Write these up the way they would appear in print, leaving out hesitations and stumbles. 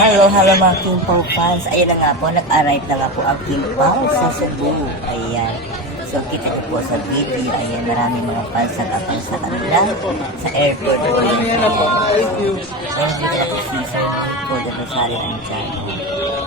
Hello mga King Pao fans. Ayan na nga po, nag-arrive na nga po ang King Pao sa Cebu. Ayan. So, kita niyo po sa video, ayan, maraming mga fans nag-apang sa kanila sa airport po yan. Ayan, dito na po si Sir Nico de Rosario andyan.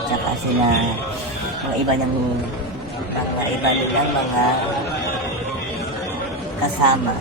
Tsaka sila, mga iba nilang mga kasama.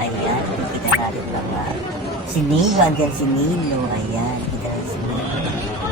Ayan, kita natin mga si Nino, andyan si Nino. Ayan, kita natin si Nino.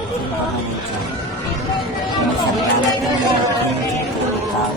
Sino pa man andyan? Isang naman yung mga ikaw.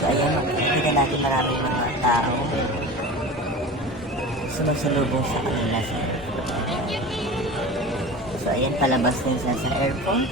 So, ayan, makikita natin maraming mga tao. Sumusulubong sa kanila sa airport. So, ayan, palabas din sila sa airport.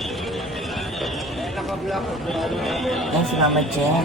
Ayan, si Mama Jen.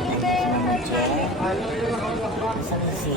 Si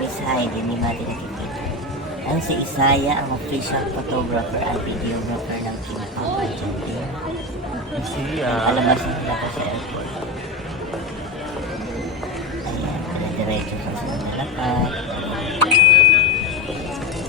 Miss Heidi, hindi natin nakikita. Ayan, si Isaya, ang official photographer at videographer ng King Pao. Palabas din sila sa airport. Diretso pa sa nalakad.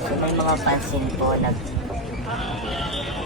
So may mga pansin po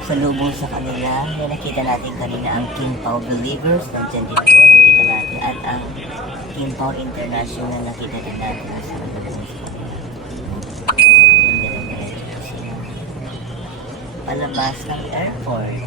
salubong sa kanila. May nakita natin kanina ang King Pao Believers. Nandiyan din po nakita natin. At ang King Pao International nakita din natin sa kanila. Diretso sila. Palabas ng airport.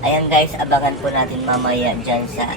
Ayan guys, abangan po natin mamaya dyan sa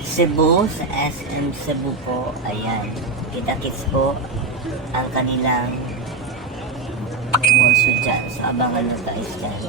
Cebu, sa SM Cebu po. Ayan, kita-kits po ang kanilang sponsor dyan. So, abangan nyo guys dyan.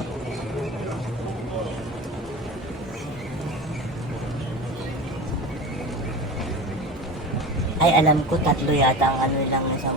Ay, alam ko, tatlo yata ang ano lang sa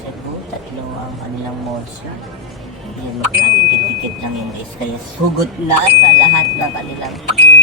Cebu. Tatlo ang kanilang sponsor. Hindi magkakikit-kit lang yung guys. Kaya sugot na sa lahat ng kanilang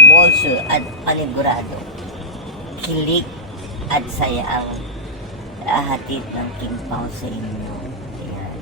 sponsor at panigurado. Kilig at saya ang hatid ng King Pao sa inyo. Ayan.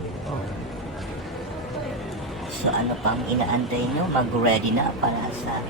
So ano pang inaantay nyo? Mag-ready na para sa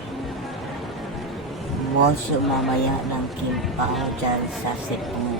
Mosyo mamaya ng King Pao dyan sa Cebu.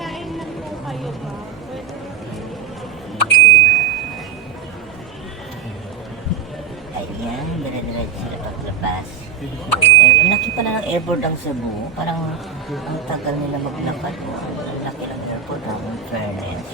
Kain na po kayo ba? Ayan, dire-diretso sila paglabas. Laki pala ng airport ng Cebu. Parang ang tagal nila maglakad. Ang laki ng airport ng fairness.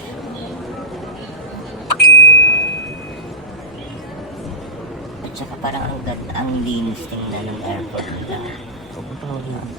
At saka parang ang linis tingnan ng airport nila.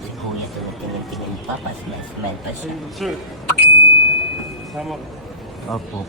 Si Kuya tingin-tingin pa, smile pa siya. Apo.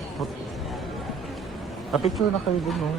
Kapicture na kayo dun, no?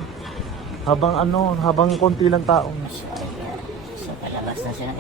Habang konti lang tao. So, ayan. So, palabas na sila.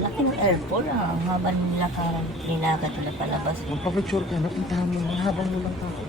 Laki ng airport, habang nilakad nila palabas. Magpapicture ka, napuntahan mo habang walang tao.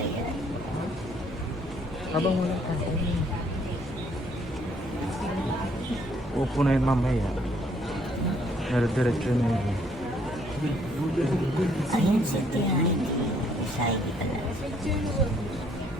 Ayan. Habang walang tao. Upo na yun mamaya. Diretso na yun. Ayun si Heidi. Si Heidi pala.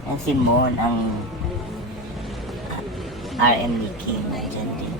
Yan si Mon, ang RM ni King. Diyan din.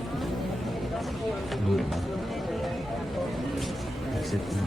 Exit na.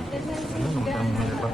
Ano tama na ba?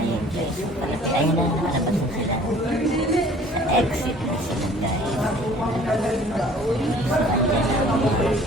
Ayun guys. Palapit. Ayun na, nakalabas na sila. Sa exit na sila guys.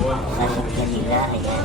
Sasakyan nila. Ayan.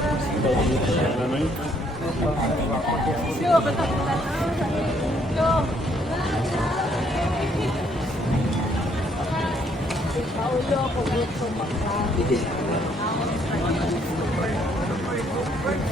Antay na po.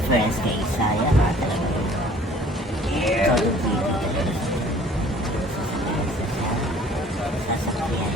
Friends kay Isaya. Talaga. Sasakyan.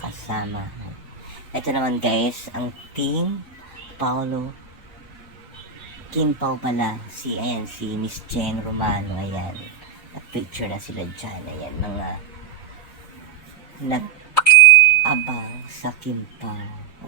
Kasama. Ito naman guys, ang Team King Pao pala, si Miss Jen Romano, ayan. Picture na sila dyan, ayan, mga nag-abang sa King Pao.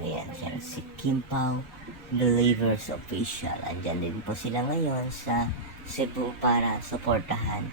Ayan, si King Pao Believers Official. Andyan din po sila ngayon sa Cebu para suportahan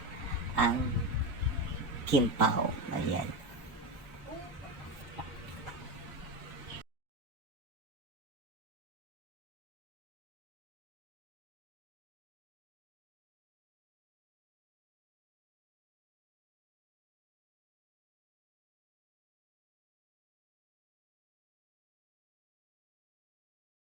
ang King Pao. Ayan.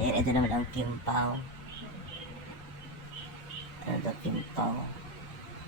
Ayan, ito naman ang Kimpaw. Ano to, Kimpaw?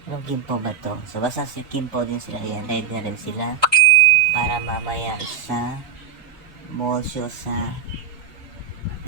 Anong Kimpaw ba to? So, basta si Kimpaw din sila. Ayan, ready na rin sila para mamaya sa mall show sa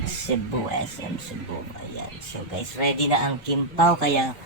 Cebu, SM Cebu. Ayan. So, guys, ready na ang Kimpaw. Kaya,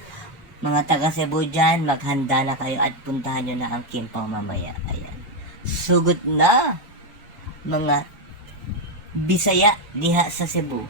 mga taga Cebu dyan, maghanda na kayo at puntahan nyo na ang Kimpaw mamaya. Ayan. Sugot na, mga Bisaya diha sa Cebu.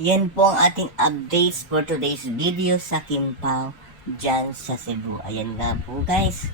Yan po ang ating updates for today's video sa Kimpaw dyan sa Cebu. Ayan nga po guys.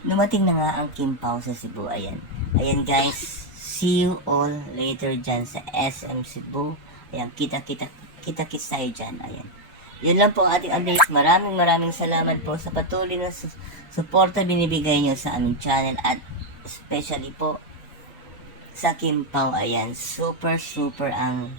Dumating na nga ang Kimpaw sa Cebu. Ayan. Ayan guys. See you all later dyan sa SM Cebu. Ayan. Kita-kits tayo dyan. Ayan. Yun lang po ang ating updates. Maraming salamat po sa patuloy na suporta binibigay nyo sa aming channel at especially po sa Kimpaw. Ayan. Super ang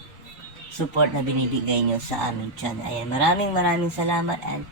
support na binibigay nyo sa aming channel. Ayan, maraming salamat and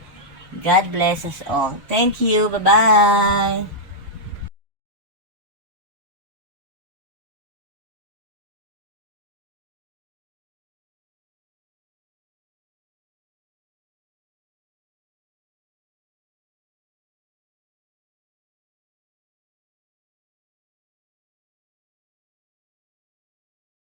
God bless us all. Thank you. Bye-bye.